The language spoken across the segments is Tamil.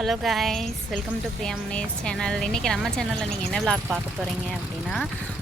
Hello guys, welcome to Priya Munesh channel. இன்றைக்கி நம்ம சேனலில் நீங்கள் என்ன விளாக் பார்க்க போகிறீங்க அப்படின்னா,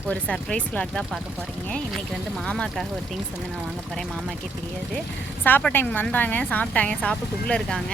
ஒரு சர்ப்ரைஸ் விளாக் தான் பார்க்க போகிறீங்க. இன்றைக்கி வந்து மாமாக்காக ஒரு திங்ஸ் வந்து நான் வாங்க போகிறேன். மாமாக்கே தெரியாது. சாப்பிட்ட டைம் வந்தாங்க, சாப்பிட்டாங்க, சாப்பிட்டு உள்ளே இருக்காங்க.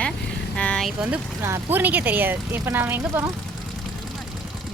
இப்போ வந்து பூர்ணிக்கே தெரியாது. இப்போ நான் எங்கே போகிறோம்?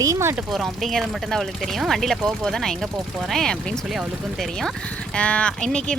டிமார்ட் போகிறோம் அப்படிங்கிறது மட்டும்தான் அவளுக்கு தெரியும். வண்டியில் போதான் நான் எங்கே போகிறேன் அப்படின்னு சொல்லி அவளுக்கும் தெரியும். இன்றைக்கி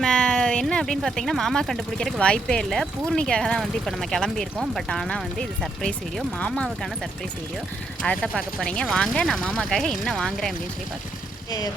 என்ன அப்படின்னு பார்த்தீங்கன்னா, மாமா கண்டுபிடிக்கிறதுக்கு வாய்ப்பே இல்லை. பூர்ணிக்காக தான் வந்து இப்போ நம்ம கிளம்பியிருக்கோம். பட் ஆனால் வந்து இது சர்ப்ரைஸ் வீடியோ, மாமாவுக்கான சர்ப்ரைஸ் வீடியோ. அதை தான் பார்க்க போகிறீங்க. வாங்க, நான் மாமாக்காக என்ன வாங்குகிறேன் அப்படின்னு சொல்லி பார்க்குறேன்.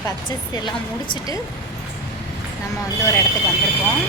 பர்ச்சேஸ் எல்லாம் முடிச்சுட்டு நம்ம வந்து ஒரு இடத்துக்கு வந்திருக்கோம்.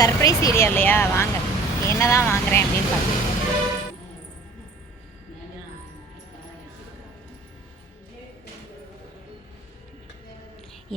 சர்ப்ரைஸ் வீடியோ இல்லையா? வாங்க, என்ன தான் வாங்குகிறேன் அப்படின்னு பார்க்குறேன்.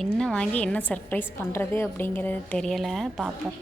என்ன வாங்கி என்ன சர்ப்ரைஸ் பண்ணுறது அப்படிங்கிறது தெரியலை. பார்ப்போம்.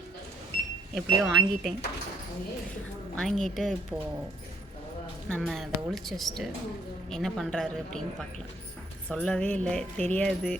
எப்படியோ வாங்கிட்டு இப்போது நம்ம அதை ஒழிச்சு வச்சுட்டு என்ன பண்ணுறாரு அப்படின்னு பார்க்கலாம். சொல்லவே இல்லை, தெரியாது.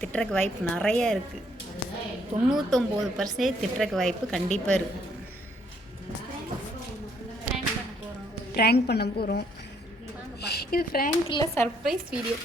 திட்டுறக்கு வாய்ப்பு நிறையா இருக்குது. 99% திட்டுறக்கு வாய்ப்பு கண்டிப்பாக இருக்குது. ப்ராங்க் பண்ண போகிறோம். இது ப்ராங்க் இல்லை, சர்ப்ரைஸ் வீடியோ.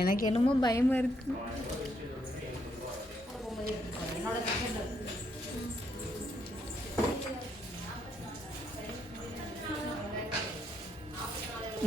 எனக்கு என்னமோ பயமாக இருக்கு.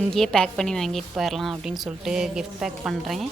இங்கேயே பேக் பண்ணி வாங்கிட்டு போயிடலாம் அப்படின்னு சொல்லிட்டு கிஃப்ட் பேக் பண்ணுறேன்.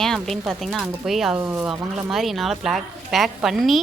ஏன் அப்படின்னு பார்த்தீங்கன்னா, அங்கே போய் அவங்கள மாதிரி என்னால் பேக் பண்ணி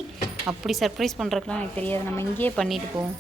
அப்படி சர்ப்ரைஸ் பண்ணுறதுக்குலாம் எனக்கு தெரியாது. நம்ம இங்கேயே பண்ணிட்டு போவோம்.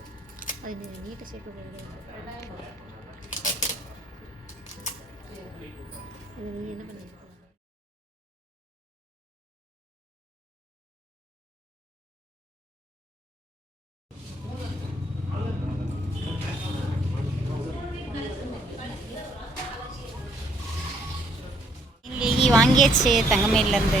இங்கே வாங்கியாச்சு தங்கமயிலேருந்து.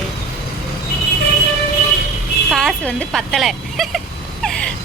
காசு வந்து பத்தலை.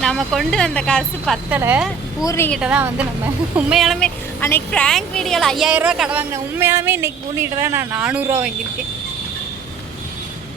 நம்ம கொண்டு வந்த காசு பத்தலை. பூர்ணிகிட்ட தான் வந்து நம்ம உண்மையாலுமே அன்றைக்கி ப்ராங்க் வீடியோவில் 5000 ரூபா கடை வாங்கினேன். உண்மையாலுமே இன்றைக்கி பூர்ணிகிட்ட தான் நான் 400 ரூபா வாங்கியிருக்கேன்.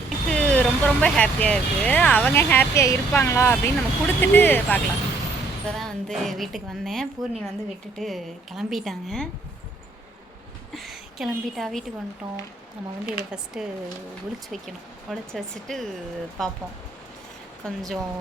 எனக்கு ரொம்ப ரொம்ப ஹாப்பியாக இருக்குது. அவங்க ஹாப்பியாக இருப்பாங்களா அப்படின்னு நம்ம கொடுத்துட்டு பார்க்கலாம். இப்போ தான் வந்து வீட்டுக்கு வந்தேன். பூர்ணி வந்து விட்டுட்டு கிளம்பிட்டா. வீட்டுக்கு வந்துட்டோம். நம்ம வந்து இதை ஃபஸ்ட்டு ஒழிச்சு வைக்கணும். ஒழிச்சு வச்சுட்டு பார்ப்போம். கொஞ்சம்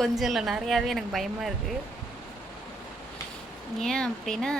கொஞ்சம் இல்லை, நிறையாவே எனக்கு பயமாக இருக்குது. ஏன் அப்படின்னா,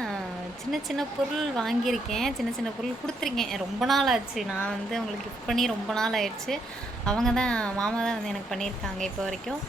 சின்ன சின்ன பொருள் வாங்கியிருக்கேன், சின்ன சின்ன பொருள் கொடுத்துருக்கேன். ரொம்ப நாள் ஆச்சு. நான் வந்து அவங்களுக்கு கிஃப்ட் பண்ணி ரொம்ப நாள் ஆயிடுச்சு. மாமா தான் வந்து எனக்கு பண்ணியிருக்காங்க இப்போ வரைக்கும்.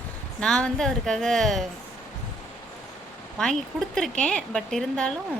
நான் வந்து அவருக்காக வாங்கி கொடுத்துருக்கேன். பட் இருந்தாலும்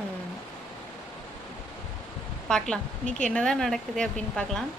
பார்க்கலாம், இன்றைக்கி என்ன தான் நடக்குது அப்படின்னு பார்க்கலாம்.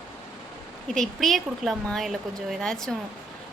இதை இப்படியே கொடுக்கலாமா, இல்லை கொஞ்சம் ஏதாச்சும்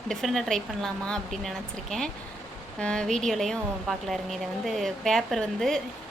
டிஃப்ரெண்ட்டாக ட்ரை பண்ணலாமா அப்படின்னு நினச்சிருக்கேன். வீடியோலையும் பார்க்கல இருங்க. இதை வந்து பேப்பர் வந்து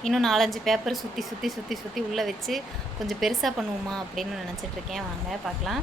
இன்னும் 4-5 பேப்பர் சுற்றி உள்ளே வச்சு கொஞ்சம் பெருசாக பண்ணுவோமா அப்படின்னு நினச்சிட்ருக்கேன். வாங்க பார்க்கலாம்.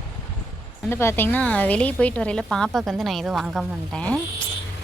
வந்து பார்த்திங்கன்னா, வெளியே போயிட்டு வரையில் பாப்பாவுக்கு வந்து நான் எதுவும் வாங்க மாட்டேன்.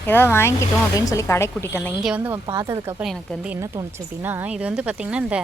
ஏதாவது வாங்கிட்டோம் அப்படின்னு சொல்லி கடை கூட்டிகிட்டு வந்தேன். இங்கே வந்து பார்த்ததுக்கப்புறம் எனக்கு வந்து என்ன தோணுச்சு அப்படின்னா, இது வந்து பார்த்திங்கன்னா இந்த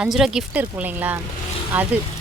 5 ரூபா கிஃப்ட் இருக்கும் இல்லைங்களா,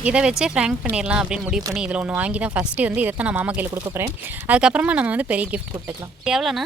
இதை வச்சே ஃப்ராங்க் பண்ணிடலாம் அப்படின்னு முடிவு பண்ணி இதில் ஒன்று வாங்கி தான் ஃபஸ்ட்டு வந்து இதை தான் நான் மாமா கையில் கொடுக்க போகிறேன். அதுக்கப்புறமா நம்ம வந்து பெரிய கிஃப்ட் கொடுத்துக்கலாம். எவ்வளோண்ணா?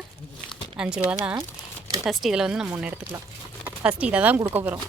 5 ரூபா தான். ஃபஸ்ட்டு இதில் வந்து நம்ம ஒன்று எடுத்துக்கலாம். ஃபஸ்ட்டு இதை தான் கொடுக்க போகிறோம்.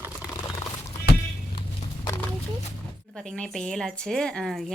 பார்த்திங்கன்னா இப்போ 7 ஆச்சு.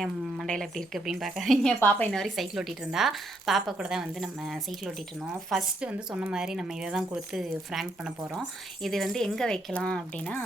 ஏன் மண்டையில் எப்படி இருக்குது அப்படின்னு பார்க்க, என் பாப்பா இன்ன வரைக்கும் சைக்கிள் ஓட்டிகிட்டு இருந்தா. பாப்பா கூட தான் வந்து நம்ம சைக்கிள் ஓட்டிகிட்டு இருந்தோம். ஃபஸ்ட்டு வந்து சொன்ன மாதிரி நம்ம இதை தான் கொடுத்து ஃப்ராங்க் பண்ண போகிறோம். இது வந்து எங்கே வைக்கலாம் அப்படின்னா,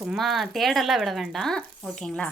சும்மா தேடலாம் விட வேண்டாம், ஓகேங்களா?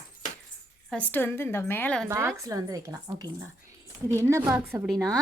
ஃபஸ்ட்டு வந்து இந்த மேலே வந்து பாக்ஸில் வந்து வைக்கலாம், ஓகேங்களா? இது என்ன பாக்ஸ் அப்படின்னா,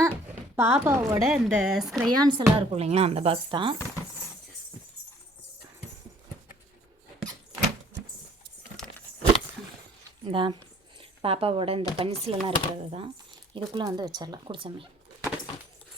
பாப்பாவோட இந்த ஸ்க்ரையான்ஸ் எல்லாம் இருக்கும் இல்லைங்களா, அந்த பாக்ஸ் தான். இந்த பாப்பாவோட இந்த பென்சிலெல்லாம் இருக்கிறது தான். இதுக்குள்ளே வந்து வச்சிடலாம். குடிச்சமே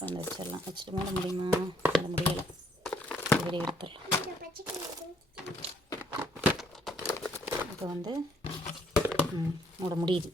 வந்து வச்சிடலாம். வச்சுட்டு மூட முடியுமா? மூட முடியலை. இப்படி எடுத்துடலாம். இப்போ வந்து மூட முடியுது.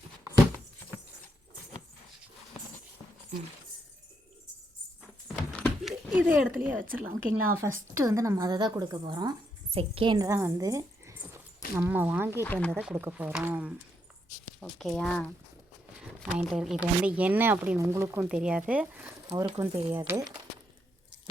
இதே இடத்துலையே வச்சிடலாம். ஓகேங்களா? ஃபஸ்ட்டு வந்து நம்ம அதை தான் கொடுக்க போகிறோம். செகண்ட் தான் வந்து நம்ம வாங்கிட்டு வந்ததை கொடுக்க போகிறோம். ஓகேயா? வாங்கிட்டு இது வந்து என்ன அப்படின்னு உங்களுக்கும் தெரியாது, அவருக்கும் தெரியாது.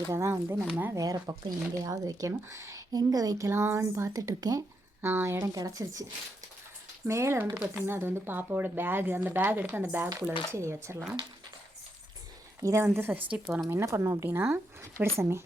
இதை தான் வந்து நம்ம வேறு பக்கம் எங்கேயாவது வைக்கணும். எங்கே வைக்கலான்னு பார்த்துட்ருக்கேன். இடம் கிடச்சிருச்சு. மேலே வந்து பார்த்திங்கன்னா அது வந்து பாப்பாவோட பேகு, அந்த பேக் எடுத்து அந்த பேக்குள்ளே வச்சு இதை வச்சிடலாம். இதை வந்து ஃபஸ்ட்டு இப்போ நம்ம என்ன பண்ணோம் அப்படின்னா, விடுசாமி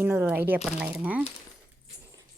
இன்னொரு ஐடியா பண்ணலாம் இருங்க.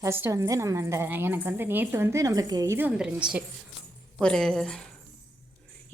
ஃபஸ்ட்டு வந்து நம்ம எனக்கு வந்து நேற்று வந்து நம்மளுக்கு இது வந்துருந்துச்சு, ஒரு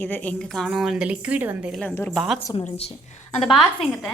இது எங்கே காணோம், இந்த லிக்விட் வந்த இதில் வந்து ஒரு பாக்ஸ் ஒன்று இருந்துச்சு. அந்த பாக்ஸ் எங்கிட்ட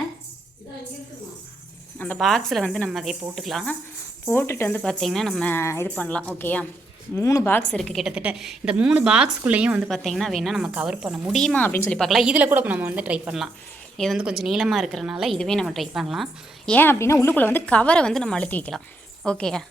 அந்த பாக்ஸில் வந்து நம்ம அதை போட்டுக்கலாம். போட்டுட்டு வந்து பார்த்திங்கன்னா நம்ம இது பண்ணலாம். ஓகேயா? 3 பாக்ஸ் இருக்குது கிட்டத்தட்ட. இந்த 3 பாக்ஸ்க்குள்ளேயும் வந்து பார்த்திங்கன்னா வேணால் நம்ம கவர் பண்ண முடியுமா அப்படின்னு சொல்லி பார்க்கலாம். இதில் கூட நம்ம வந்து ட்ரை பண்ணலாம். இது வந்து கொஞ்சம் நீளமாக இருக்கிறனால இதுவே நம்ம ட்ரை பண்ணலாம். ஏன் அப்படின்னா உள்ளுக்குள்ளே வந்து கவரை வந்து நம்ம அழுத்தி வைக்கலாம். ஓகேயா?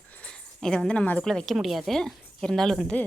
இதை வந்து நம்ம அதுக்குள்ளே வைக்க முடியாது, இருந்தாலும் வந்து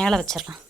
மேலே வச்சிடலாம்.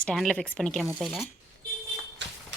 ஸ்டாண்டில் ஃபிக்ஸ் பண்ணிக்கிற மொபைலை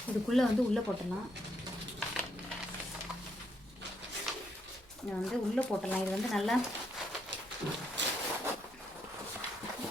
இதுக்குள்ளே வந்து உள்ளே போட்டுடலாம். இதை வந்து உள்ளே போட்டுடலாம். இது வந்து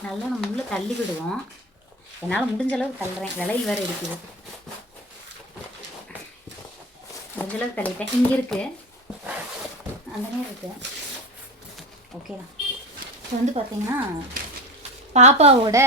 நல்லா நம்ம உள்ளே தள்ளி விடுவோம். என்னால் முடிஞ்ச அளவுக்கு தள்ளுறேன், விலையில் வேறு இருக்குது. முடிஞ்ச அளவுக்கு தள்ளிட்டேன். இங்கே இருக்குது, அந்த நேரம் இருக்குது. ஓகேதான். இப்போ வந்து பார்த்திங்கன்னா பாப்பாவோட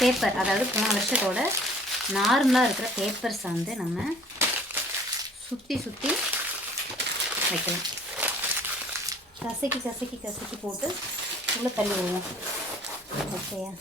பேப்பர், அதாவது போன வருஷத்தோட நார்மலாக இருக்கிற பேப்பர்ஸை வந்து நம்ம சுற்றி வைக்கலாம். கசக்கி போட்டு உள்ளே தள்ளி விடுவோம். ஓகேயா?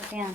ஓகேயா?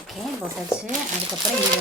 ஓகே, போட்டாச்சு. அதுக்கப்புறம் இது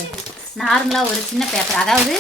நார்மலாக ஒரு சின்ன பேப்பர், அதாவது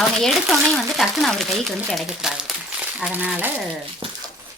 அவங்க எடுத்தோடனே வந்து டக்குன்னு அவர் கைக்கு வந்து கிடைக்கக்கூடாது. அதனால்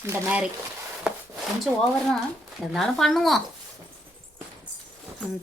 இந்த மாதிரி கொஞ்சம் ஓவர் தான் இருந்தாலும் பண்ணுவோம்.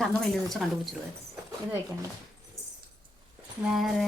தங்கம் வெளியே வச்சு கண்டுபிடிச்சிருவாரு. இது வைக்கணும். வேறு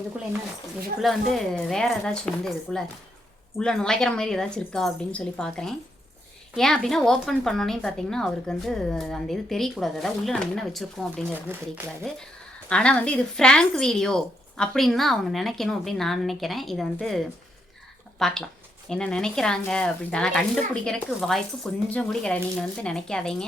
இதுக்குள்ளே என்ன இருக்குது? இதுக்குள்ளே வந்து வேறு ஏதாச்சும் வந்து இதுக்குள்ளே உள்ளே நுழைக்கிற மாதிரி ஏதாச்சும் இருக்கா அப்படின்னு சொல்லி பார்க்குறேன். ஏன் அப்படின்னா ஓப்பன் பண்ணோன்னே பார்த்தீங்கன்னா அவருக்கு வந்து அந்த இது தெரியக்கூடாது, அதாவது உள்ளே நம்ம என்ன வச்சுருக்கோம் அப்படிங்கிறது தெரியக்கூடாது. ஆனால் வந்து இது ஃப்ராங்க் வீடியோ அப்படின்னு தான் அவங்க நினைக்கணும் அப்படின்னு நான் நினைக்கிறேன். இதை வந்து பார்க்கலாம் என்ன நினைக்கிறாங்க அப்படின்னு. ஆனால் கண்டுபிடிக்கிறதுக்கு வாய்ப்பு கொஞ்சம் கூட கிடையாது. நீங்கள் வந்து நினைக்காதீங்க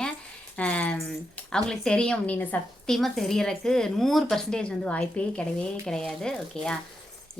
அவங்களுக்கு தெரியும் அப்படின்னு. சத்தியமாக தெரியறதுக்கு 100% வந்து வாய்ப்பே கிடையாது. ஓகேயா?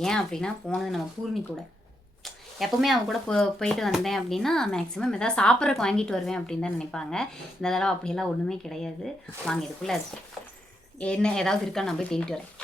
ஏன் அப்படின்னா போனது நம்ம பூர்ணி கூட, எப்போவுமே அவங்க கூட போயிட்டு வந்தேன் அப்படின்னா மேக்ஸிமம் ஏதாவது சாப்பிட்றதுக்கு வாங்கிட்டு வருவேன் அப்படின்னு தான் நினைப்பாங்க. இந்த தடவை அப்படியெல்லாம் ஒன்றுமே கிடையாது. வாங்க இதுக்குள்ளே என்ன ஏதாவது இருக்கான்னு நான் போய் தேடிட்டு வரேன்.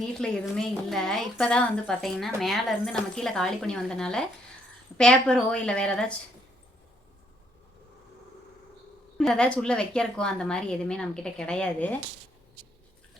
வீட்டில் எதுவுமே இல்லை. இப்போ தான் வந்து பார்த்தீங்கன்னா மேலேருந்து நம்ம கீழே காலி பண்ணி வந்தனால பேப்பரோ இல்லை வேறு ஏதாச்சும் உள்ளே வைக்கிறக்கோ அந்த மாதிரி எதுவுமே நம்மக்கிட்ட கிடையாது.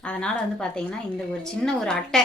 அதனால் வந்து பார்த்தீங்கன்னா இந்த ஒரு சின்ன ஒரு அட்டை,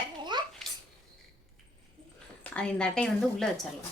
இந்த அட்டையை வந்து உள்ளே வச்சிடலாம்.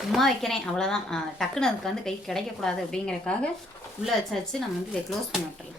சும்மா வைக்கிறேன் அவ்வளோதான். டக்குன்னு அதுக்கு வந்து கை கிடைக்கக்கூடாது அப்படிங்கிறதுக்காக உள்ளே வச்சாச்சு. நம்ம வந்து இதை க்ளோஸ் பண்ணி விட்டுறலாம்.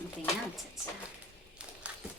அப்படின்னா வச்சாச்சு.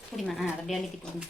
புரியுமா? அதை அப்படியே அழுத்தி போடுங்க.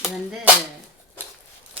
இது வந்து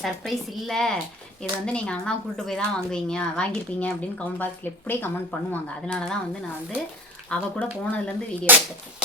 சர்ப்ரைஸ் இல்லை, இது வந்து நீங்கள் அண்ணா கூப்பிட்டு போய் தான் வாங்கியிருப்பீங்க அப்படின்னு கமெண்ட் பாக்ஸில் எப்படியே கமெண்ட் பண்ணுவாங்க. அதனால தான் வந்து நான் வந்து அவள் கூட போனதுலேருந்து வீடியோ எடுத்துருக்கேன்.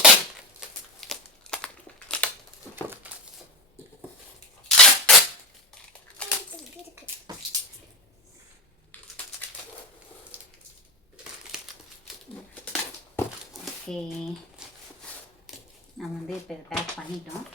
ஓகே, நம்ம வந்து இப்போ இதை பேக் பண்ணிட்டோம்.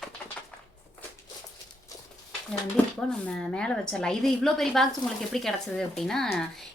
இதை வந்து இப்போ நம்ம மேலே வச்சிடலாம். இது இவ்வளோ பெரிய பாக்ஸ் உங்களுக்கு எப்படி கிடச்சிது அப்படின்னா,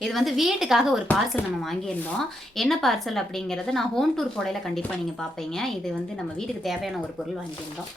இது வந்து வீட்டுக்காக ஒரு பார்சல் நம்ம வாங்கியிருந்தோம். என்ன பார்சல் அப்படிங்கிறத நான் ஹோம் டூர் போடையில் கண்டிப்பாக நீங்கள் பார்ப்பீங்க. இது வந்து நம்ம வீட்டுக்கு தேவையான ஒரு பொருள் வாங்கியிருந்தோம்.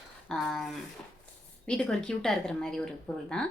வீட்டுக்கு ஒரு க்யூட்டாக இருக்கிற மாதிரி ஒரு பொருள் தான்.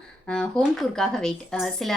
ஹோம் டூருக்காக வெயிட். சில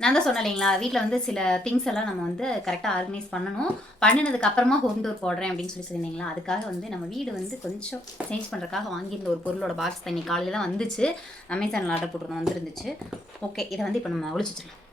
நான் தான் சொன்னேன் இல்லைங்களா, வீட்டில் வந்து சில திங்ஸ் எல்லாம் நம்ம வந்து கரெக்டாக ஆர்கனைஸ் பண்ணணும். பண்ணினதுக்கு அப்புறமா ஹோம் டூர் போடுறேன் அப்படின்னு சொல்லியிருந்தீங்களா, அதுக்காக வந்து நம்ம வீடு வந்து கொஞ்சம் சேஞ்ச் பண்ணுறதுக்காக வாங்கியிருந்த ஒரு பொருளோட பாக்ஸ் தண்ணி காலையில் தான் வந்துச்சு. அமேசானில் ஆர்டர் போட்டுருந்தோம், வந்துருந்துச்சு. ஓகே, இதை வந்து இப்போ நம்ம ஒழிச்சு வச்சுக்கலாம்.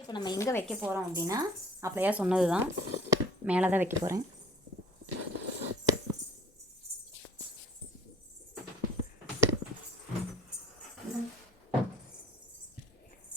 இப்போ நம்ம எங்கே வைக்க போகிறோம் அப்படின்னா, அப்படியா சொன்னது தான், மேலே தான் வைக்க போகிறேன்.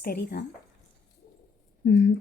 தெரியுதா?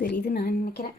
தெரியுது நான் நினைக்கிறேன்.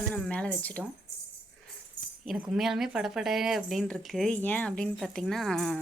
வந்து நம்ம மேலே வச்சுட்டோம். எனக்கு உண்மையாலுமே படப்பட அப்படின்னு இருக்குது. ஏன் அப்படின்னு பார்த்திங்கன்னா,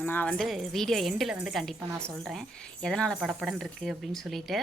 நான் வந்து வீடியோ எண்டில் வந்து கண்டிப்பாக நான் சொல்கிறேன் எதனால் படப்படன்னு இருக்குது அப்படின்னு சொல்லிட்டு.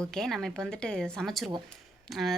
ஓகே, நம்ம இப்போ வந்துட்டு சமைச்சிருவோம்.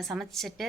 சமைச்சிட்டு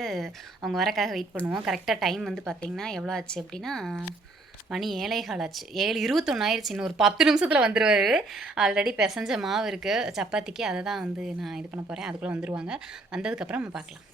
அவங்க வரக்காக வெயிட் பண்ணுவோம். கரெக்டாக டைம் வந்து பார்த்திங்கன்னா எவ்வளோ ஆச்சு அப்படின்னா, மணி 7:15 ஆச்சு. 7:21 ஆயிடுச்சு. இன்னும் ஒரு 10 நிமிஷத்தில் வந்துடுவார். ஆல்ரெடி பிசைஞ்ச மாவு இருக்குது சப்பாத்திக்கு, அதை தான் வந்து நான் இது பண்ண போகிறேன். அதுக்குள்ளே வந்துடுவாங்க. வந்ததுக்கப்புறம் நம்ம பார்க்கலாம்.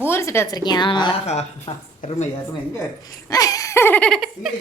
பூரி சுட்டு வச்சிருக்கேன். அருமை அருமை. எங்க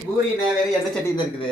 பூரி வேற என்ன சட்டி இருக்குது?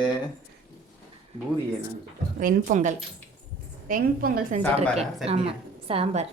பூரி வெண்பொங்கல் செஞ்சுட்டு இருக்கேன். ஆமாம், சாம்பார்.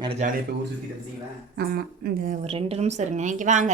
மேலே ஜாலியாக போய் ஊர் சுற்றிட்டு இருந்தீங்களா? ஆமாம், இந்த ஒரு 2 நிமிஷம் இருங்க, இங்கே வாங்க.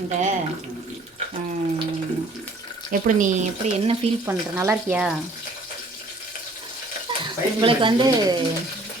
இந்த எப்படி என்ன ஃபீல் பண்ணுற? நல்லா இருக்கியா? உங்களுக்கு வந்து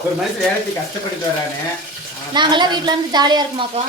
ஒரு மனுஷன் வேலைக்கு கஷ்டப்பட்டு வரானே, நாங்களாம் வீட்டில் இருந்து ஜாலியாக இருக்குமாக்கோ?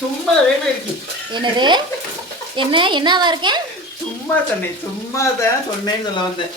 சும்மா வேணும் இருக்கு. என்னது? என்னவா இருக்கேன்? சும்மா தான் சொன்னேன்னு சொல்ல வந்தேன்.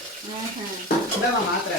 மாத்திரை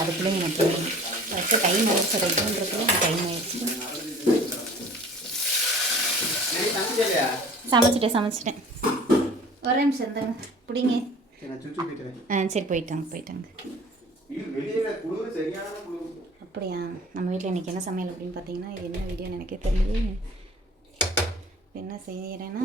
அதுக்குள்ளே எனக்கு ஃபஸ்ட்டு டைம் ஆயிடுச்சு. ரைட்டுன்றதுக்குள்ளே எனக்கு டைம் ஆயிடுச்சு. சமைச்சிட்டேன். ஒரு நிமிஷம் இருந்தாங்க பிடிங்க. சரி, போயிட்டாங்க. அப்படியா? நம்ம வீட்டில் இன்றைக்கி என்ன சமையல் அப்படின்னு பார்த்தீங்கன்னா, இது என்ன வீடியோன்னு எனக்கே தெரியல. என்ன செய்கிறேன்னா,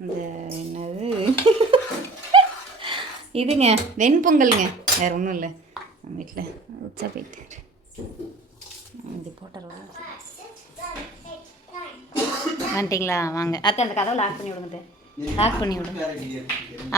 இந்த என்னது இதுங்க வெண்பொங்கலுங்க, வேறு ஒன்றும் இல்லை. நம்ம வீட்டில் உச்சா போயிட்டு இது போட்டுறோம். வந்துட்டிங்களா? வாங்க அத்தை, அந்த கதவை லாக் பண்ணி விடுங்க. லாக் பண்ணி விடுங்க.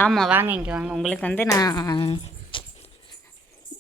ஆமாம், வாங்க, இங்கே வாங்க. உங்களுக்கு வந்து நான்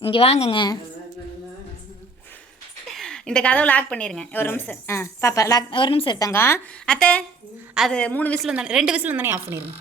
இங்கே வாங்குங்க. இந்த கதவை லாக் பண்ணிடுங்க. ஒரு நிமிஷம். பாப்பா லாக், ஒரு நிமிஷம் எடுத்தாங்க அத்தை. அது 3 விசில் வந்தானே, 2 விசில் வந்தானே ஆஃப் பண்ணிடுங்க.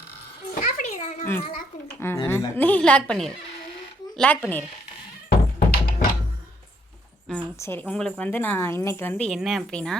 நீ லாக் பண்ணிடு. சரி, உங்களுக்கு வந்து நான் இன்றைக்கி வந்து என்ன அப்படின்னா,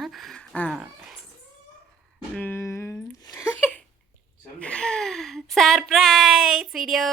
சர்ப்ரைஸ் வீடியோ.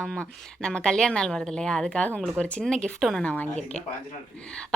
ஆமாம், நம்ம கல்யாண நாள் வருது இல்லையா, அதுக்காக உங்களுக்கு ஒரு சின்ன கிஃப்ட் ஒன்று நான் வாங்கியிருக்கேன்.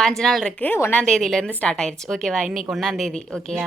5 நாள் இருக்குது. 1ஆம் தேதியிலேருந்து ஸ்டார்ட் ஆயிடுச்சு. ஓகேவா? இன்றைக்கி 1ஆம் தேதி. ஓகேயா?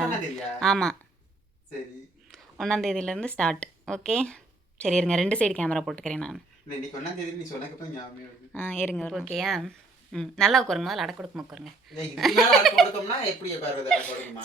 ஆமாம், 1ஆம் தேதியிலேருந்து ஸ்டார்ட். ஓகே, சரி இருங்க, 2 சைடு கேமரா போட்டுக்கிறேன் நான். இருங்க. ஓகேயா? நல்லா உட்காருங்க. முதல்ல அடை கொடுக்க உட்காருங்க.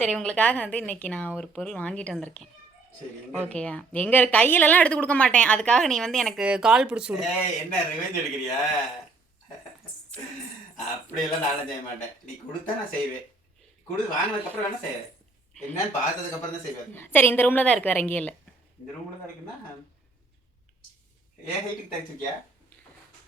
சரி, உங்களுக்காக வந்து இன்னைக்கு நான் ஒரு பொருள் வாங்கிட்டு வந்திருக்கேன். ஓகேயா? எங்க கையிலலாம் எடுத்து கொடுக்க மாட்டேன். அதுக்காக நீ வந்து எனக்கு கால் பிடிச்சி விடு. என்ன ரிவெஞ்ச் எடுக்கிறியா? அப்படியெல்லாம் நானும் செய்ய மாட்டேன். நீ கொடுத்தா நான் செய்வேன். வாங்கினதுக்கு அப்புறம் வேணா செய்வேன். என்னன்னு பார்த்ததுக்கு அப்புறம் தான் செய்வேன். சரி, இந்த ரூம்ல தான் இருக்கு, வேற எங்கேயும் இல்லை. இந்த ரூம்ல தான் இருக்குன்னா ஏன் ஹைட்டுக்கு தச்சிருக்கியா?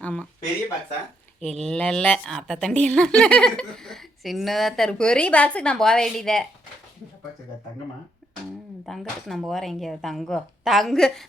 ஆமாம். பெரிய பாக்ஸா? இல்லை அத்தை தண்டி எல்லாம் சின்னதாக தான். பெரிய பாக்ஸுக்கு நான் போக வேண்டியதே. தங்கமா? தங்கத்துக்கு நம்ம போகிறேன். எங்கே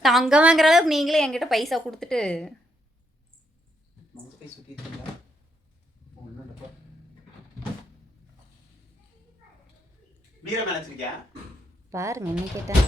தங்கம் வாங்குற அளவுக்கு நீங்களே என்கிட்ட பைசா கொடுத்துட்டு பாருங்க. என்ன கேட்டேன்?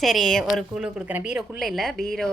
சரி, ஒரு குழு கொடுக்குறேன். பீரோக்குள்ளே இல்லை, பீரோ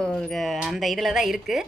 அந்த இதில் தான் இருக்குது.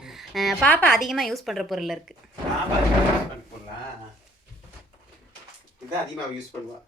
பாப்பா அதிகமாக யூஸ் பண்ணுற பொருள் இருக்குது. இதான் அதிகமாக யூஸ் பண்ணுவா.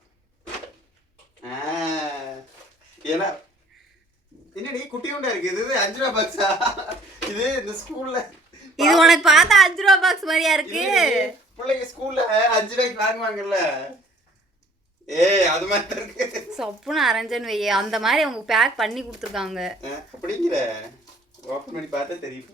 ஏன்னா என்னடி குட்டியுண்டா இருக்கு. இது 5 ரூபா பாக்ஸா? இது இந்த ஸ்கூல்ல இது உனக்கு பார்த்தா 5 ரூபா பாக்ஸ் மாதிரியா இருக்கு? பிள்ளைங்க ஸ்கூல்ல 5 ரூபாய்க்கு வாங்குவாங்கல்ல, அது மாதிரி இருக்கு. சொப்புன்னு அரைஞ்சன்னு வை, அந்த மாதிரி அவங்க பேக் பண்ணி கொடுத்துருக்காங்க. அப்படிங்கிற ஓப்பன் பண்ணி பார்த்தா தெரியும்.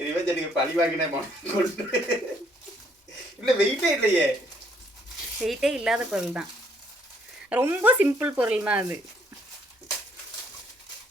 இனிமே சரி பழி வாங்கினேன் இல்லை, வெயிட்டே இல்லையே. வெயிட்டே இல்லாத பொருள் தான், ரொம்ப சிம்பிள் பொருள் தான் அது.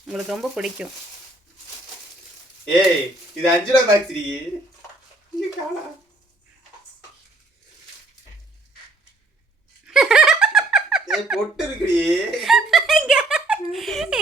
உங்களுக்கு ரொம்ப பிடிக்கும். இது 5 ரூபா பாக்ஸ் காணா. பொட்டு இருக்குடி,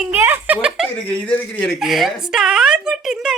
எங்க பொட்டு இருக்கு. இது இருக்குடி எனக்கு ஸ்டார் பொட்டு. இந்த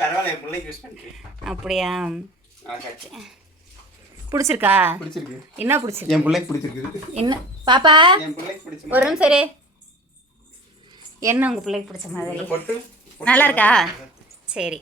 பரவாயில்ல, என் பிள்ளைக்கு யூஸ் பண்ணிட்டு. அப்படியா? பிடிச்சிருக்கா? பிடிச்சிருக்கு. என்ன பிடிச்சிருக்கு? என் பிள்ளைக்கு பிடிச்சிருக்கு. என்ன பாப்பா? என் பிள்ளைக்கு பிடிச்ச ஒரு நிமிஷம் சரி. என்ன உங்க பிள்ளைக்கு பிடிச்ச மாதிரி? பொட்டு நல்லா இருக்கா? சரி.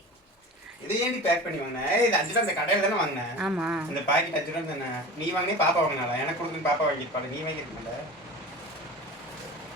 இதை ஏன்டி பேக் பண்ணி வாங்கின? இது 5 ரூபா இந்த கடையில் தானே வாங்கினேன். ஆமா, இந்த பாக்கெட் 5 ரூபா தானே. நீ வாங்கினே பாப்பா வாங்கினால, எனக்கு கொடுத்து பாப்பா வாங்கிருப்பாள். நீ வாங்கிருக்கல,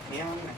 நீ வாங்கின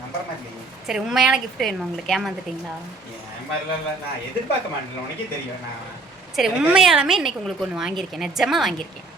நம்புற மாதிரி இல்லையே. சரி, உண்மையான கிஃப்ட் வேணுமா உங்களுக்கு? ஏமாந்துட்டீங்களா? ஏன் மாதிரிலாம் இல்லை, நான் எதிர்பார்க்க மாட்டேன், உனக்கே தெரியும். நான் சரி, உண்மையாலுமே இன்னைக்கு உங்களுக்கு ஒன்று வாங்கியிருக்கேன், நிஜமா வாங்கியிருக்கேன்.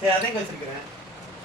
சரி, அதே வச்சிருக்கிறேன்.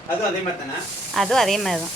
அதுவும் அதே மாதிரி தானே? அதுவும் அதே மாதிரி தான்.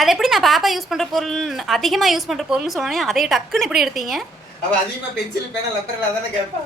அது எப்படி நான் பாப்பா யூஸ் பண்ணுற பொருள், அதிகமாக யூஸ் பண்ணுற பொருள்னு சொன்னோன்னே அதை டக்குன்னு இப்படி எடுத்தீங்க? அவள் அதிகமாக பென்சில் பேனா லப்பரில் அதானே கேட்பா.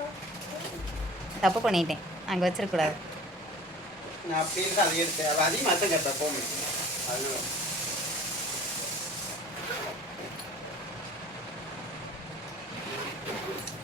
தப்பு பண்ணிட்டேன், அங்கே வச்சிருக்கூடாது. நான் அப்படி இருந்தால் அதை எடுத்தேன். அவள் அதிகமாக தான் கேட்பா போமே. அதனால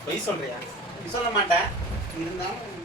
பொய் சொல்றியா? பொய் சொல்ல மாட்டேன், இருந்தாலும்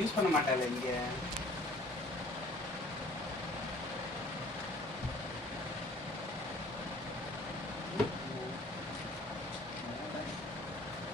யூஸ் பண்ண மாட்டாங்க இங்க.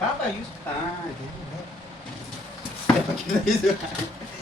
பாப்பா யூஸ்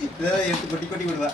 இதெல்லாம் எடுத்து கொட்டி கொட்டி விடுவா.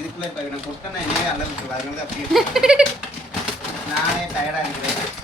இதுக்குள்ள இப்போ நான் கொட்டனா என்னையே அல்ல விட்டுருவா. அதனால தான் அப்படியே நானே டயர்டாக இருக்கிறேன்.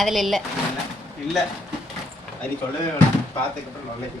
அதில் இல்லை இல்லை, அது சொல்லவே வேணாம். பார்த்ததுக்கப்புறம் நல்லது.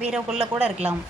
பீரோக்குள்ளே கூட இருக்கலாம்.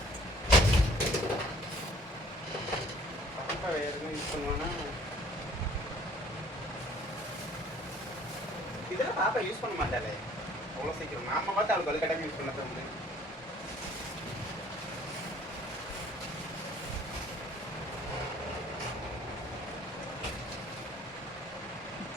இதெல்லாம் பாப்பா யூஸ் பண்ண மாட்டாளே அவ்வளோ சீக்கிரம். நாம பார்த்து அவளுக்கு அது கட்டாயம் யூஸ் பண்ண தோணுது.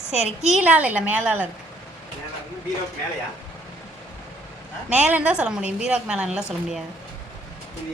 சரி, கீழால் இல்லை மேலால் இருக்கு. பீரோக்கு மேலையா? மேலேன்னு தான் சொல்ல முடியும், பீரோக்கு மேலாம் சொல்ல முடியாது.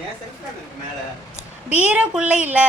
ஏன் செல்ஃப் இருக்கு மேலே? பீரோக்குள்ளே இல்லை.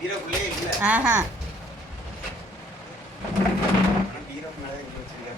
பீரோக்குள்ளே இல்லை. ஆஹா, பீரோக்கு மேலே இருக்கு வச்சுருக்க.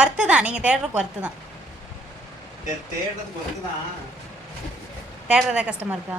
ஒர்த்து தான், நீங்கள் தேடுறதுக்கு ஒர்த்து தான். தேடுறதுக்கு ஒர்த்து தான். தேடுறதா கஷ்டமாக இருக்கா?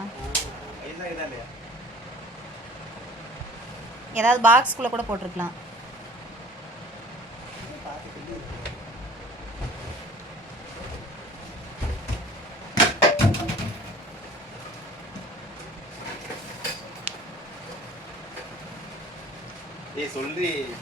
இல்லை இதா இல்லையா? ஏதாவது பாக்ஸ்குள்ளே கூட போட்டிருக்கலாம்.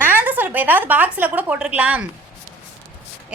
நான் தான் சொல்றேன், ஏதாவது பாக்ஸில் கூட போட்டிருக்கலாம்.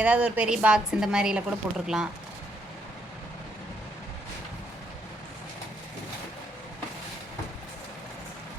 ஏதாவது ஒரு பெரிய பாக்ஸ் இந்த மாதிரில கூட போட்டிருக்கலாம்.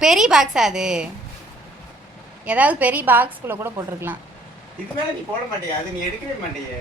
பெரிய பாக்ஸா அது? ஏதாவது பெரிய பாக்ஸ்குள்ளே கூட போட்டிருக்கலாம். இது மேலே நீ போட மாட்டியா? அது நீ எடுக்கவே மாட்டியே.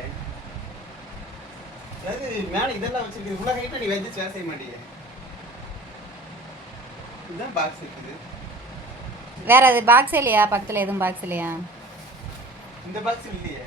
அதாவது மேலே இதெல்லாம் வச்சிருக்கு, இவ்வளோ ஹைட்டாக நீ வச்சு வேலை செய்ய மாட்டியே. இதுதான் பாக்ஸ் இருக்குது. வேற அது பாக்ஸ் இல்லையா? பக்கத்தில் எதுவும் பாக்ஸ் இல்லையா? இந்த பாக்ஸ் இல்லையே.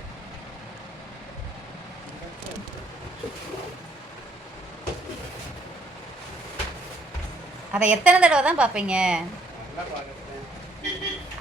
அதை எத்தனை தடவை தான் பார்ப்பீங்க?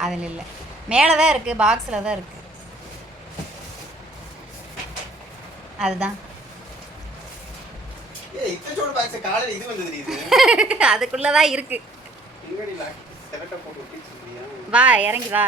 அதில் இல்லை, மேலே தான் இருக்குது, பாக்ஸில் தான் இருக்குது. அதுதான் ஏய் இந்த சோடு பாக்ஸ் காலையில இது வந்தது இது அதுக்குள்ளதான் இருக்கு. எங்கடி லாக் செலக்ட் போட்டு வச்சிருக்கியா? வா இறங்கி வா,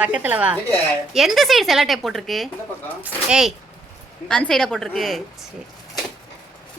பக்கத்துல வா. ஏடியா எந்த சைடு செலோ டேப் போட்டிருக்கு? இந்த பக்கம் ஏய் அந்த சைடா போட்டிருக்கு. சரி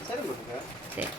சரி போட்டுக்க. சரி.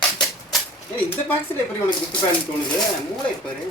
ஏய் இந்த பாக்ஸ்ல எப்படி உனக்கு கிஃப்ட் பேக் தோணுது? மூளை பாரு.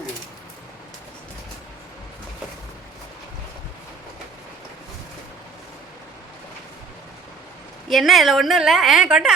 என்ன இதுல ஒண்ணும் இல்ல. கொட்டா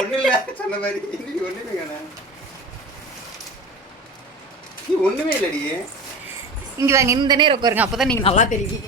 ஒண்ணு இல்ல சொன்ன மாதிரி இன்னைக்கு ஒண்ணுமே காணோம். நீ ஒண்ணுமே இல்லடி. இங்க வாங்க, இந்த நேரம் உட்காருங்க, அப்பதான் நீங்க நல்லா தெரியுங்க.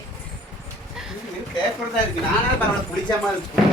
இது பேப்பர் தான் இருக்கு. நானே பரவாயில்ல புளிச்சாம இருக்கு.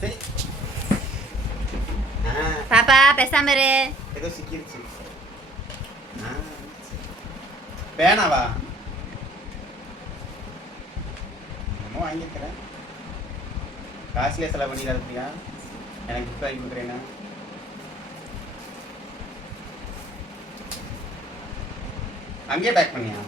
சரி. பாப்பா பேசாம இரு. ஏதோ சிக்கிருச்சு. பேனாவா? என்னமோ வாங்கியிருக்கிறேன். காசுலேயே செலவு பண்ணிடாது பிரியா. எனக்கு கிஃப்ட் வாங்கி கொடுக்குறேன்னா அங்கேயே பேக் பண்ணியா?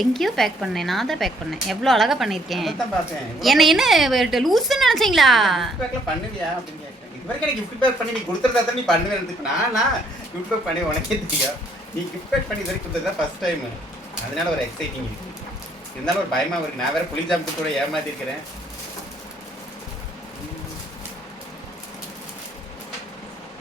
எங்கேயோ பேக் பண்ணேன், நான் தான் பேக் பண்ணேன். எவ்வளோ அழகா பண்ணியிருக்கேன். அதான் பார்த்தேன். என்ன என்ன லூசுன்னு நினைச்சீங்களா? கிஃப்ட் பேக்ல பண்ணுவியா அப்படின்னு கேட்டேன். இது வரைக்கும் எனக்கு கிஃப்ட் பேக் பண்ணி நீ கொடுத்துறதா தான் நீ பண்ணுவேன். நான் கிஃப்ட் பேக் பண்ணி உனக்கே தெரியும். நீ கிஃப்ட் பேக் பண்ணி இது வரைக்கும் கொடுத்தது தான் ஃபர்ஸ்ட் டைம். அதனால ஒரு எக்ஸைட்டிங் இருக்கு. இருந்தாலும் ஒரு பயமா இருக்கு. நான் வேற புளிஜாம் கூட ஏமாத்திருக்கிறேன்.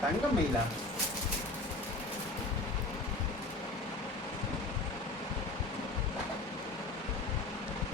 தங்கம் மயிலா?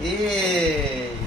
ஏய்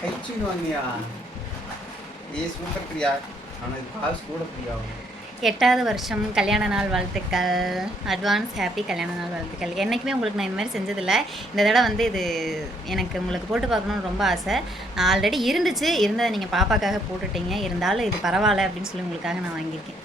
கைச்சுன்னு வாங்கியா? சூப்பர் பிரியா. ஆனால் இது காசு கூட பிரியா. 8வது வருஷம் கல்யாண நாள் வாழ்த்துக்கள். அட்வான்ஸ் ஹாப்பி கல்யாண நாள் வாழ்த்துக்கள். என்றைக்குமே உங்களுக்கு நான் இந்த மாதிரி செஞ்சதில்லை. இந்த தடவை வந்து இது எனக்கு உங்களுக்கு போட்டு பார்க்கணுன்னு ரொம்ப ஆசை. நான் ஆல்ரெடி இருந்ததை நீங்கள் பாப்பாக்காக போட்டுட்டீங்க. இருந்தாலும் இது பரவாயில்ல அப்படின்னு சொல்லி உங்களுக்காக நான் வாங்கியிருக்கேன்.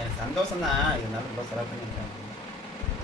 எனக்கு சந்தோஷம் தான். இருந்தாலும் ரொம்ப செலவு பண்ணியிருக்கேன்.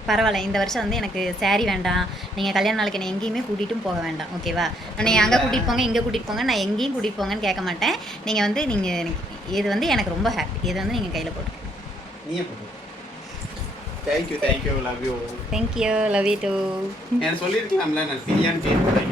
பரவாயில்ல, இந்த வருஷம் வந்து எனக்கு saree வேண்டாம், நீங்கள் கல்யாண நாளுக்கு என்னை எங்கேயுமே கூட்டிகிட்டும் போக வேண்டாம், ஓகேவா? நீங்கள் அங்கே கூட்டிகிட்டு போங்க, இங்கே கூட்டிகிட்டு போங்க, நான் எங்கேயும் கூட்டிகிட்டு போங்கன்னு கேட்க மாட்டேன். நீங்கள் வந்து இது வந்து எனக்கு ரொம்ப ஹாப்பி. இது வந்து நீங்கள் கையில் போட்டு. நீயே போட்டு. Thank you love you. Thank you love you too. எனக்கு சொல்லியிருக்கலாம்ல, நான் பிரியான்னு பேர் போட்டு.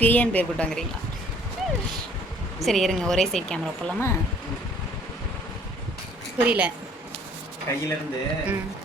பிரியாணி பேர் போட்டு வாங்குறீங்களா? சரி இருங்க, ஒரே சைட் கேமரா போடலாமா? புரியல. கையில இருந்து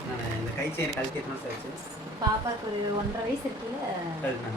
நான் இந்த கை செயின் கழட்டி எத்தனை வருஷம் ஆச்சு? பாப்பாவுக்கு ஒரு 1.5 வயசு இருக்குல்ல,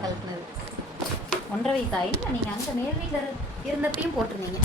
கழட்டினது. 1.5 வயசா? இல்லை நீங்கள் அங்கே மேல் வீட்டில் இருந்தப்பையும் போட்டிருந்தீங்க.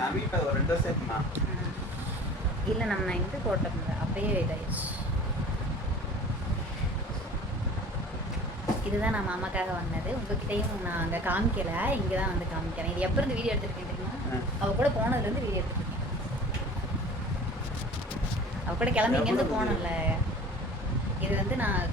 சமீப ஒரு 2 வருஷம் இருக்குமா? இல்லை நம்ம இங்கே போட்டிருந்தேன், அப்பயே இதாயிடுச்சு. இதுதான் நான் மாமாக்காக வந்தது. உங்ககிட்டையும் நான் அங்கே காமிக்கலை, இங்கே தான் வந்து காமிக்கிறேன். இது எப்போ இருந்து வீடியோ எடுத்துருக்கேன் தெரியுமா? அவ கூட போனதுலேருந்து வீடியோ எடுத்துருக்கேன். அவ கூட கிளம்பி இங்கேருந்து போனோம்ல. இது வந்து நான்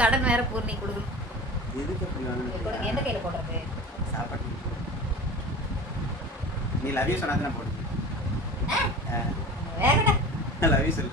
கடன் வேற பூர்ணி கொடுக்கணும். எந்த கையில் போடுறது? சாப்பாடு நீ லவ் யூ சொன்னா தான் போடுறேன். லவ் யூ சொல்லு.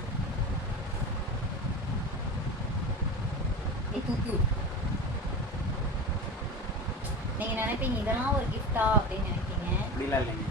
நீங்க நினைப்பீங்க இதெல்லாம் ஒரு கிஃப்டா அப்படின்னு நினைப்பீங்க. அப்படிலாம் இல்லைங்க.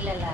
இல்ல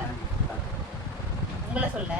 உங்களை சொல்ல,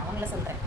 அவங்கள சொல்றேன்.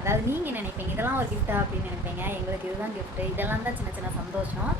அதாவது நீங்க நினைப்பீங்க இதெல்லாம் ஒரு கிஃப்டா அப்படின்னு நினைப்பீங்க. எங்களுக்கு இதுதான் கிஃப்ட், இதெல்லாம் தான் சின்ன சின்ன சந்தோஷம்.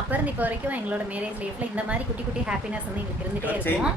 அப்ப இருந்து இப்போ வரைக்கும் எங்களோட மேரேஜ் லைஃப்ல இந்த மாதிரி குட்டி குட்டி ஹாப்பினஸ் வந்து எங்களுக்கு இருந்துட்டே இருக்கும்.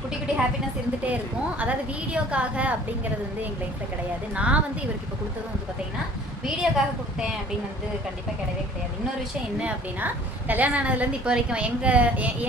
குட்டி குட்டி ஹாப்பினஸ் இருந்துகிட்டே இருக்கும். அதாவது வீடியோக்காக அப்படிங்கிறது வந்து எங்கள் லைஃப்பில் கிடையாது. நான் வந்து இவருக்கு இப்போ கொடுத்ததும் வந்து பார்த்தீங்கன்னா வீடியோக்காக கொடுத்தேன் அப்படின்னு வந்து கண்டிப்பாக கிடையவே கிடையாது. இன்னொரு விஷயம் என்ன அப்படின்னா, கல்யாணம் ஆனதுலேருந்து இப்போ வரைக்கும்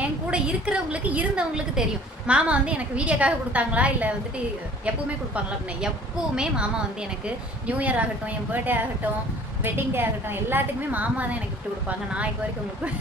என் கூட இருக்கிறவங்களுக்கு இருந்தவங்களுக்கு தெரியும் மாமா வந்து எனக்கு வீடியோக்காக கொடுத்தாங்களா இல்லை வந்துட்டு எப்பவுமே கொடுப்பாங்களா அப்படின்னு. எப்பவுமே மாமா வந்து எனக்கு நியூ இயர் ஆகட்டும், என் பர்த்டே ஆகட்டும், வெட்டிங் டே ஆகட்டும், எல்லாத்துக்குமே மாமா தான் எனக்கு கிஃப்ட் கொடுப்பாங்க. நான் இப்போ வரைக்கும் உங்களுக்கு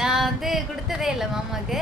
நான் வந்து கொடுத்ததே இல்லை மாமாவுக்கு.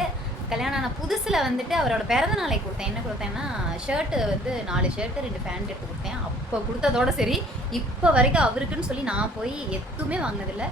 கல்யாணம் ஆன புதுசில் வந்துட்டு அவரோட பிறந்த நாளை கொடுத்தேன். என்ன கொடுத்தேன்னா ஷர்ட்டு வந்து 4 ஷர்ட்டு 2 பேண்ட் எடுத்து கொடுத்தேன். அப்போ கொடுத்ததோட சரி, இப்போ வரைக்கும் அவருக்குன்னு சொல்லி நான் போய் எதுவுமே வாங்கினதில்லை.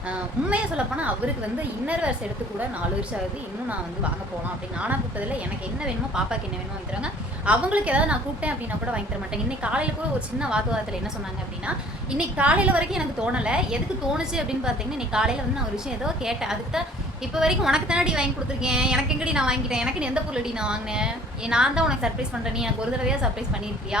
உண்மையாக சொல்லப்போனால் அவருக்கு வந்து இன்னர் வேர்ஸ் எடுத்து கூட 4 வருஷம் ஆகுது. இன்னும் நான் வந்து வாங்க போகலாம் அப்படின்னு நானாக கொடுத்ததில்லை. எனக்கு என்ன வேணுமோ, பாப்பாவுக்கு என்ன வேணுமோ வாங்கி தருவாங்க. அவங்களுக்கு ஏதாவது நான் கூப்பிட்டேன் அப்படின்னா கூட வாங்கி தர மாட்டேங்க. இன்னைக்கு காலையில் கூட ஒரு சின்ன வாக்குவாதத்தில் என்ன சொன்னாங்க அப்படின்னா, இன்னைக்கு காலையில் வரைக்கும் எனக்கு தோணலை, எதுக்கு தோணுச்சு அப்படின்னு பார்த்தீங்கன்னா, இன்னைக்கு காலையில் வந்து நான் ஒரு விஷயம் ஏதோ கேட்டேன். அதுக்கு தான் இப்போ வரைக்கும் உனக்கு தானடி வாங்கி கொடுத்துருக்கேன், எனக்கு எங்கடி நான் வாங்கிட்டேன், எனக்கு எந்த பொருளடி நான் வாங்கினேன், நான் தான் உனக்கு சர்ப்ரைஸ் பண்ணுறேன், நீ எனக்கு ஒரு தடவையா சர்ப்ரைஸ் பண்ணியிருக்கியா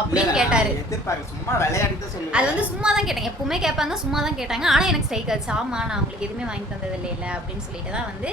அப்படின்னு கேட்டாரு. சும்மா விளையாடிட்டு சொல்லுவேன். அது வந்து சும்மா தான் கேட்டேன், எப்பவுமே கேட்பாங்க, சும்மா தான் கேட்டாங்க. ஆனால் எனக்கு ஸ்ட்ரைக் ஆச்சு, ஆமா நான் உங்களுக்கு எதுவுமே வாங்கி தந்தது இல்லை அப்படின்னு சொல்லிட்டு தான் வந்து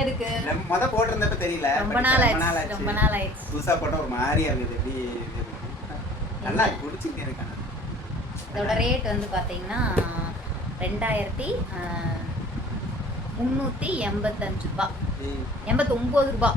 எதுக்கு போட்டிருந்தப்ப தெரியல. ரொம்ப நாள் ஆயிடுச்சு. புதுசா போட்ட ஒரு மாதிரியா இருக்குது. எப்படி நல்லா குடிச்சுக்கிட்டே இருக்காங்க. இதோட ரேட் வந்து பார்த்தீங்கன்னா 2385 ரூபாய், 89 ரூபாய்,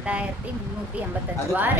2385 ரூபாய்,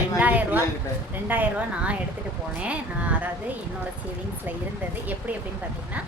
2000 ரூபாய் நான் எடுத்துட்டு போனேன். நான் அதாவது என்னோட சேவிங்ஸ்ல இருந்தது. எப்படி அப்படின்னு பார்த்தீங்கன்னா,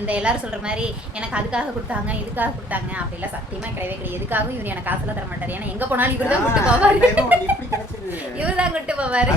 இந்த எல்லாரும் சொல்ற மாதிரி எனக்கு அதுக்காக கொடுத்தாங்க இதுக்காக கொடுத்தாங்க அப்படிலாம் சத்தியமா கிடையவே கிடையாது. எதுக்காகவும் இவர் எனக்கு காசுலாம் தர மாட்டாரு. ஏன்னா எங்க போனாலும் இவர் தான் கூட்டு போவாரு, இவர் தான் கூட்டு போவாரு.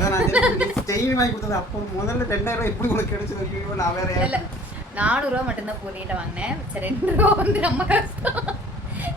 அப்போ முதல்ல 2000 ரூபாய் எப்படி உனக்கு கிடைச்சது? நான் வேற இல்ல 400 ரூபா மட்டும்தான் பூர்ணிகிட்ட வாங்கினேன். சரி 2 ரூபா வந்து நம்ம கஷ்டம்.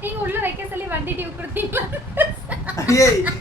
நீங்க உள்ள வைக்க சொல்லி வண்டி டியூ கொடுத்தீங்களா?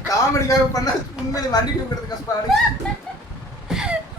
காமெடிக்காக பண்ணா உண்மையிலே வண்டி டியூ கொடுத்து கஷ்டப்படு.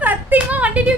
சத்தியமா வண்டி டியூ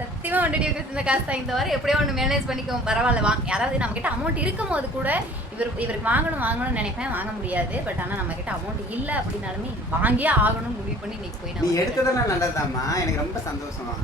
சத்தியமா வண்டி டியூ இந்த காசு தான் இந்த வாரம் எப்படியோ ஒன்று மேனேஜ் பண்ணிக்கோங்க, பரவாயில்ல வாங்க. அதாவது நம்ம கிட்ட அமௌண்ட் இருக்கும் போது கூட இவருக்கு வாங்கணும்னு நினைப்பேன், வாங்க முடியாது. பட் ஆனால் நம்ம கிட்ட அமௌண்ட் இல்லை அப்படின்னாலுமே வாங்கியே ஆகணும் முடிவு பண்ணி இன்னைக்கு போய் நீ எடுத்ததெல்லாம் நல்லதாம்மா, எனக்கு ரொம்ப சந்தோஷமா.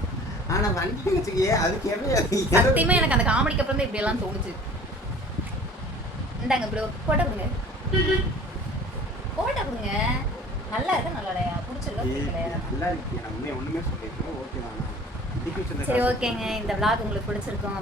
ஆனா வண்டி வச்சுக்கே அதுக்கு எப்படி? சத்தியமா எனக்கு அந்த காமெடிக்கு அப்புறம் தான் இப்படி எல்லாம் தோணுச்சு. இந்தாங்க ப்ரோ போட்டோ கொடுங்க, போட்டோ கொடுங்க. நல்லா இருக்கு, நல்லா இல்லையா? பிடிச்சிருக்கா? நல்லா இருக்கு. நம்ம ஒண்ணுமே சொல்லிருக்கோம். ஓகே தானா? சரி ஓகேங்க, இந்த vlog உங்களுக்கு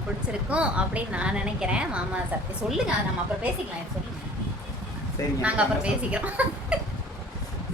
பிடிச்சிருக்கும் அப்படின்னு நான் நினைக்கிறேன். மாமா சத்தி சொல்லுங்க, நம்ம அப்புறம் பேசிக்கலாம். சொல்லுங்க, சரிங்க, நாங்க அப்புறம் பேசிக்கிறோம்.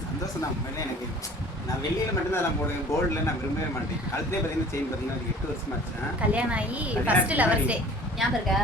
சந்தோஷம் தான் உண்மையிலே. எனக்கு நான் வெள்ளியில மட்டும் தான் போடுவேன், கோல்டுல நான் விரும்பவே மாட்டேன். அதுலேயே பார்த்தீங்கன்னா செயின் பார்த்தீங்கன்னா 8 வருஷமா ஆச்சு. கல்யாணம் ஆகி ஃபர்ஸ்ட் லவர்ஸ் டே ஞாபகம் இருக்கா?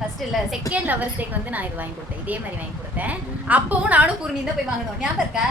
ஃபர்ஸ்ட் இல்ல செகண்ட் லவர்ஸ் டேக்கு வந்து நான் இது வாங்கி கொடுத்தேன், இதே மாதிரி வாங்கி கொடுத்தேன். அப்பவும் நானும் பூர்ணி தான் போய் வாங்கினோம், ஞாபகம் இருக்கா?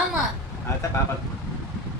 ஆமா, அதான் பாப்பா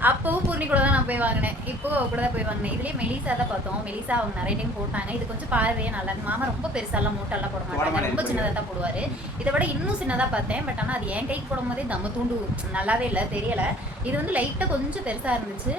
அப்பவும் பூர்ணி கூட தான் நான் போய் வாங்கினேன், இப்போ கூட தான் போய் வாங்கினேன். இதுலேயே மெலிசா தான் பார்த்தோம். மெலிசா அவங்க நிறைய டைம் போட்டாங்க. இது கொஞ்சம் பார்வையே நல்லா இருக்கு. மாமா ரொம்ப பெருசாலாம் மூட்டெல்லாம் போட மாட்டாங்க, ரொம்ப சின்னதாக தான் போடுவார். இதை விட இன்னும் சின்னதாக பார்த்தேன். பட் ஆனால் அது என் கைக்கு போடும் போதே தம்ம தூண்டு நல்லாவே இல்லை, தெரியலை. இது வந்து லைட்டாக கொஞ்சம் பெருசாக இருந்துச்சு.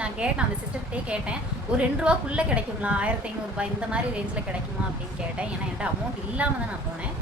நான் கேட்டேன், அந்த சிஸ்டர்கிட்டே கேட்டேன், ஒரு 2 ரூபாக்குள்ளே கிடைக்குங்களா, 1500 ரூபாய் இந்த மாதிரி ரேஞ்சில் கிடைக்குமா அப்படின்னு கேட்டேன். ஏன்னா என்கிட்ட அமௌண்ட் இல்லாமல் தான் நான் போனேன்.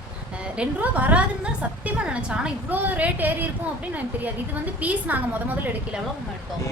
2 ரூபா வராதுன்னு தான் சத்தியமாக நினச்சேன். ஆனால் இவ்வளோ ரேட் ஏறி இருக்கும் அப்படின்னு எனக்கு தெரியாது. இது வந்து பீஸ் நாங்கள் முதல்ல எடுக்கல, எவ்வளோ நம்ம எடுத்தோம்?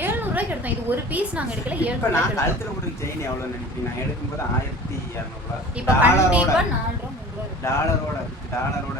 700 ரூபாய்க்கு எடுத்தோம். இது ஒரு பீஸ் நாங்கள் எடுக்கல, 700 ரூபாய்க்கு கழுத்துல போட்டு செயின் எவ்வளோ நினைக்கிறீங்க? நான் எடுக்கும்போது 1200 ரூபாய். இப்போ கண்டிப்பாக 4 ரூபா 3 ரூபா டாலரோட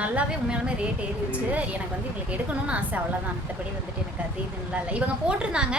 நல்லாவே உண்மையாலுமே ரேட் ஏறிடுச்சு. எனக்கு வந்து இவங்களுக்கு எடுக்கணும்னு ஆசை, அவ்வளோதான். மற்றபடி வந்துட்டு எனக்கு அது இதுலாம் இல்லை. இவங்க போட்டிருந்தாங்க,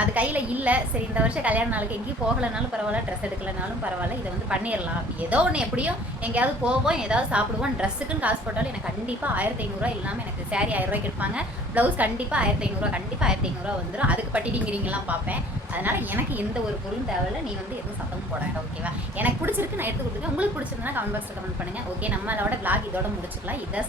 அது கையில் இல்லை. சரி இந்த வருஷம் கல்யாண நாளுக்கு எங்கேயும் போகலைனாலும் பரவாயில்ல, ட்ரெஸ் எடுக்கலைனாலும் பரவாயில்ல, இதை வந்து பண்ணிடலாம். ஏதோ ஒன்று எப்படியும் எங்கேயாவது போவோம், ஏதாவது சாப்பிடுவோம். ட்ரெஸ்ஸுக்குன்னு காசு போட்டாலும் எனக்கு கண்டிப்பாக 1500 ரூபா இல்லாமல் எனக்கு சாரி 1000 ரூபாய்க்கு எடுப்பாங்க. ப்ளவுஸ் கண்டிப்பாக 1500 ரூபா, கண்டிப்பாக 1500 ரூபா வந்துடும். அதுக்கு பட்டிடிங்கிறீங்களாம் பார்ப்பேன். அதனால எனக்கு எந்த ஒரு பொருளும் தேவையில்லை. நீ வந்து எதுவும் சத்தமும் போடாங்க, ஓகேவா? எனக்கு பிடிச்சிருக்கு, நான் எடுத்து கொடுத்துருக்கேன். உங்களுக்கு பிடிச்சிருந்தா கமெண்ட் பாக்ஸில் கமெண்ட் பண்ணுங்க. ஓகே, நம்மளோட vlog இதோட முடிச்சுக்கலாம். இதுதான்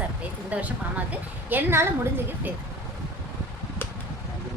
சர்ப்ரைஸ் இந்த வருஷம் மாமாவுக்கு என்னால் முடிஞ்ச கிஃப்ட் இது.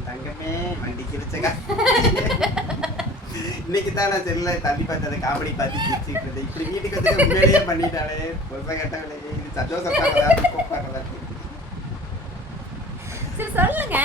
தங்கமே வண்டி கிழிச்சக்கா. இன்னைக்கு தான் நான் செல்ல தள்ளி பார்த்ததை காமெடி பார்த்து சிரிச்சுக்கிட்டு இப்படி வீட்டுக்கு வந்து உண்மையிலேயே பண்ணிட்டாலே பொருசை கட்டவில்லை. இது சந்தோஷம். சரி சொல்லுங்க,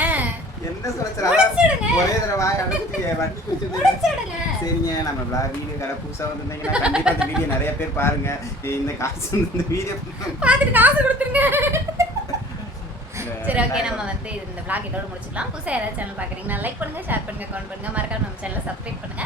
என்ன சொல்ல ஒரே தடவை வாய் அடைச்சி வண்டி குடிச்சிட்டு. சரிங்க, நம்ம வீடியோ கடை புதுசாக வந்துருந்தீங்கன்னா கண்டிப்பாக இந்த வீடியோ நிறைய பேர் பாருங்க. இந்த காசு இந்த வீடியோ பார்த்துட்டு காசு கொடுத்துருங்க. சரி ஓகே, நம்ம வந்து இந்த vlog இதோட முடிச்சுக்கலாம். புதுசாக யாராவது சேனல் பார்க்குறீங்கன்னா லைக் பண்ணுங்க, ஷேர் பண்ணுங்க, கமெண்ட் பண்ணுங்க. மறக்காம நம்ம சேனலை சப்ஸ்கிரைப் பண்ணுங்க.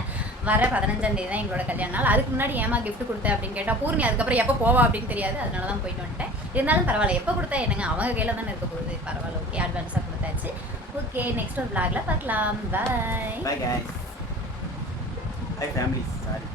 வர 15ஆம் தேதி தான் எங்களோட கல்யாண நாள். அதுக்கு முன்னாடி ஏமா கிஃப்ட் கொடுத்தேன் அப்படின்னு கேட்டால் பூர்ணி அதுக்கப்புறம் எப்போ போவா அப்படின்னு தெரியாது, அதனால தான் போயிட்டு வந்துட்டேன். இருந்தாலும் பரவாயில்ல, எப்போ கொடுத்தா என்னங்க, அவங்க கையில் தானே இருக்க போகுது, பரவாயில்ல. ஓகே, அட்வான்ஸாக கொடுத்தாச்சு. ஓகே, நெக்ஸ்ட் ஒரு vlogல பார்க்கலாம். Bye bye guys. Bye family. Sorry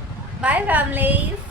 bye families.